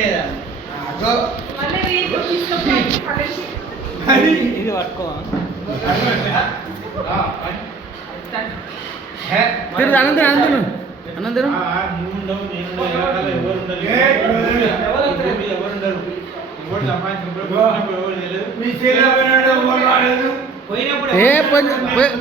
లేదా ఇది పట్టుకో అనంతరం అనంతరం అనంతరం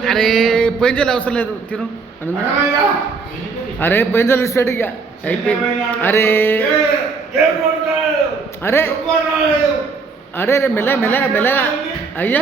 అరే పోయించాలి అవసరం లేదు తిను అరే పోయించాలి స్టార్ట్ ఇక అయిపోయింది అరే అరే అరే రే మెల్లగా మెల్లగా మెల్లగా అయ్యా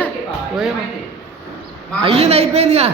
అయ్యింది అయిపోయిందిగా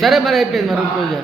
సరే మరి అయిపోయింది మరి పూజ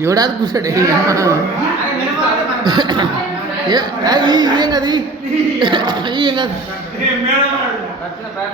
ఎవడాది కూర్చోడు ఏం కాదు ఏం కాదు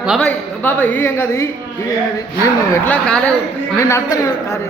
బాబాయ్ బాబాయ్ ఏం కాదు మేము ఎట్లా కాలేదు నేను అర్థం కాదు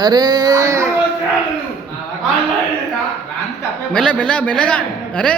అరే మెల్ల మెల్ల మెల్లగా అరే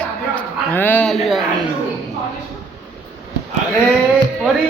అరే పొరి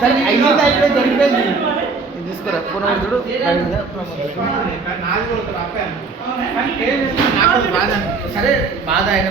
సరే అయ్యింది అయిపోయి జరిగిపోయింది తీసుకురా పునరుడు సరే బాధ అయిన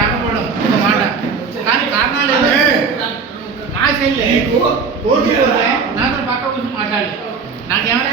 రాకపోవడం ఒక మాట కానీ కారణాలు నా చెల్లి కోర్టు నాతో పక్క కూర్చొని మాట్లాడి నాకేమైనా